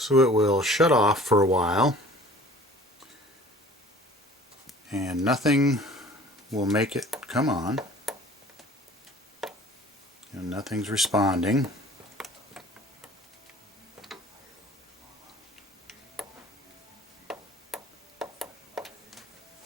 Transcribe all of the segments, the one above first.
So it will shut off for a while and nothing will make it come on, and nothing's responding.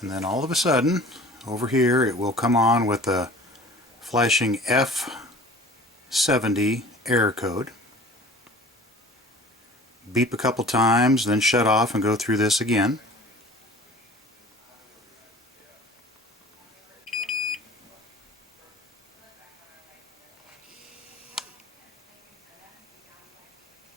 And then all of a sudden over here it will come on with a flashing F70 error code. Beep a couple times, then shut off and go through this again.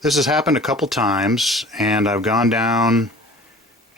This has happened a couple times, and I've gone down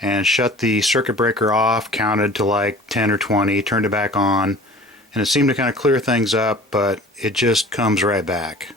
and shut the circuit breaker off, counted to like 10 or 20, turned it back on, and it seemed to kind of clear things up, but it just comes right back.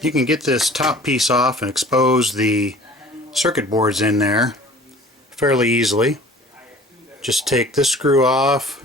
You can get this top piece off and expose the circuit boards in there fairly easily. Just take this screw off,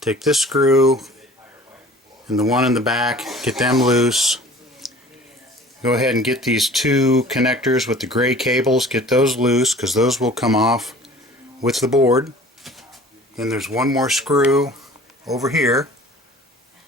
take this screw and the one in the back, get them loose. Go ahead and get these two connectors with the gray cables, get those loose because those will come off with the board. Then there's one more screw over here.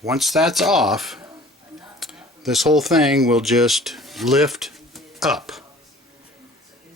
Once that's off, this whole thing will just lift up.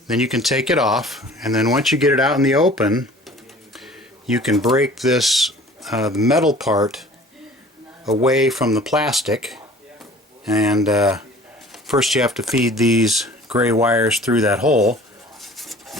Then you can take it off, and then once you get it out in the open, you can break this metal part away from the plastic, and first you have to feed these gray wires through that hole,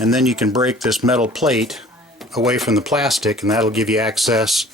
and then you can break this metal plate away from the plastic, and that'll give you access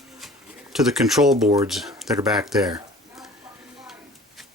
to the control boards that are back there.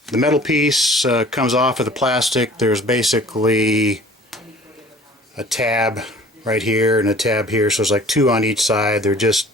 The metal piece comes off of the plastic. There's basically a tab right here and a tab here, so it's like two on each side. They're just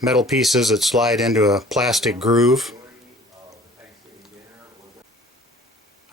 metal pieces that slide into a plastic groove.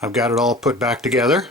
I've got it all put back together.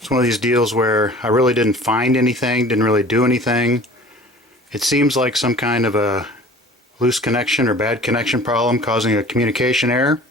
It's one of these deals where I really didn't find anything, didn't really do anything. It seems like some kind of a loose connection or bad connection problem causing a communication error.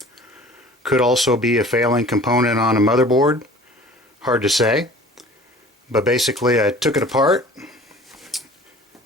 Could also be a failing component on a motherboard. Hard to say. But basically I took it apart,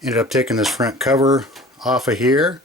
ended up taking this front cover off of here.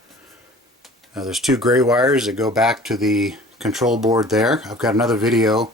Now there's two gray wires that go back to the control board there. I've got another video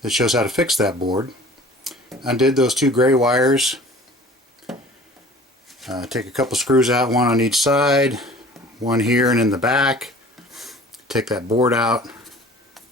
that shows how to fix that board. Undid those two gray wires. Take a couple screws out, one on each side, one here and in the back. Take that board out.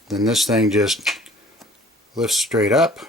Then this thing just lifts straight up.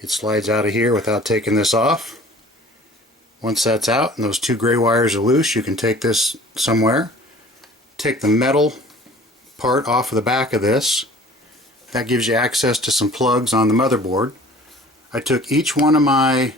It slides out of here without taking this off. Once that's out and those two gray wires are loose, you can take this somewhere. Take the metal part off of the back of this. That gives you access to some plugs on the motherboard. I took each one of my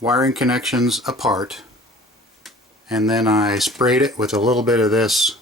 wiring connections apart, and then I sprayed it with a little bit of this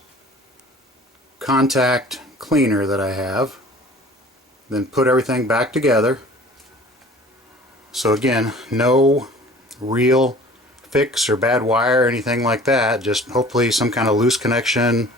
contact cleaner that I have. Then put everything back together. So again, no real fix or bad wire or anything like that, just hopefully some kind of loose connection.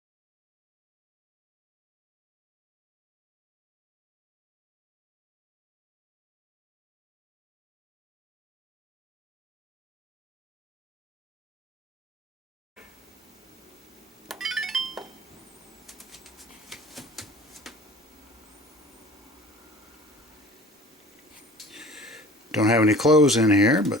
Don't have any clothes in here, but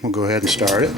we'll go ahead and start it.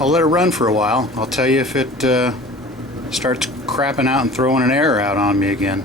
I'll let it run for a while. I'll tell you if it starts crapping out and throwing an error out on me again.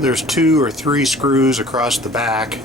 There's 2 or 3 screws across the back.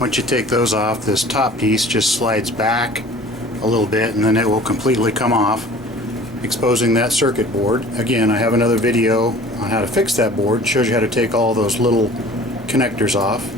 Once you take those off, this top piece just slides back a little bit and then it will completely come off. exposing that circuit board. Again, I have another video on how to fix that board. It shows you how to take all those little connectors off.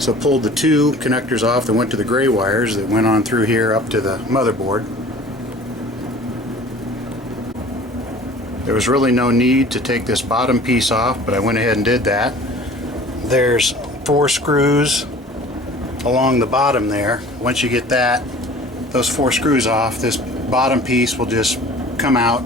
So pulled the two connectors off that went to the gray wires that went on through here up to the motherboard. There was really no need to take this bottom piece off, but I went ahead and did that. There's 4 screws along the bottom there. Once you get those 4 screws off, this bottom piece will just come out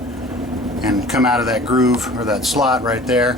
and come out of that groove or that slot right there.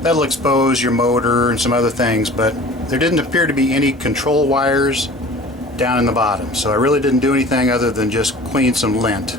That'll expose your motor and some other things, but there didn't appear to be any control wires down in the bottom, so I really didn't do anything other than just clean some lint.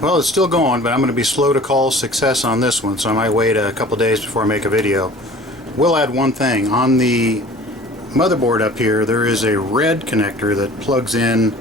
Well, it's still going, but I'm going to be slow to call success on this one, so I might wait a couple days before I make a video. Will add one thing. On the motherboard up here, there is a red connector that plugs in,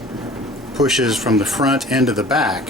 pushes from the front into the back,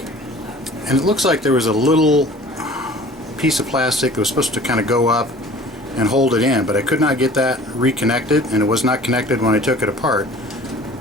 and it looks like there was a little piece of plastic that was supposed to kind of go up and hold it in, but I could not get that reconnected, and it was not connected when I took it apart.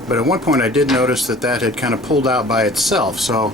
But at one point I did notice that had kind of pulled out by itself, so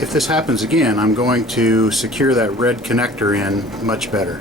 if this happens again, I'm going to secure that red connector in much better.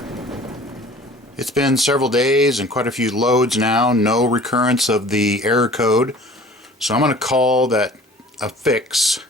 It's been several days and quite a few loads now, no recurrence of the error code, so I'm going to call that a fix.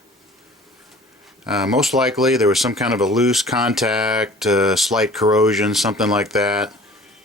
Most likely there was some kind of a loose contact, slight corrosion, something like that,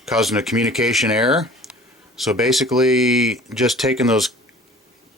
causing a communication error. So basically just taking those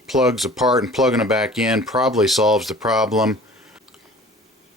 plugs apart and plugging them back in probably solves the problem.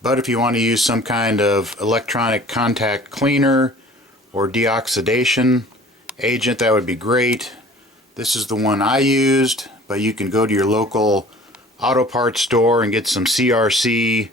But if you want to use some kind of electronic contact cleaner or deoxidation agent, that would be great. This is the one I used, but you can go to your local auto parts store and get some CRC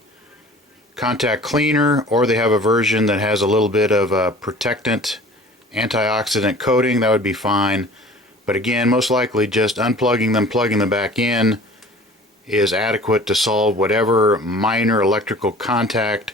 contact cleaner, or they have a version that has a little bit of a protectant antioxidant coating. That would be fine. But again, most likely just unplugging them, plugging them back in is adequate to solve whatever minor electrical contact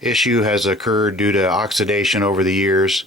issue has occurred due to oxidation over the years.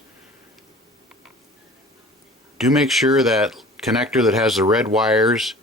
Do make sure that connector that has the red wires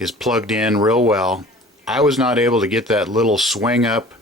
is plugged in real well. I was not able to get that little swing up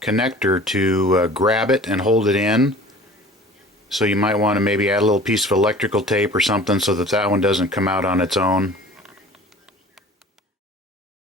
connector to grab it and hold it in, so you might want to maybe add a little piece of electrical tape or something so that one doesn't come out on its own.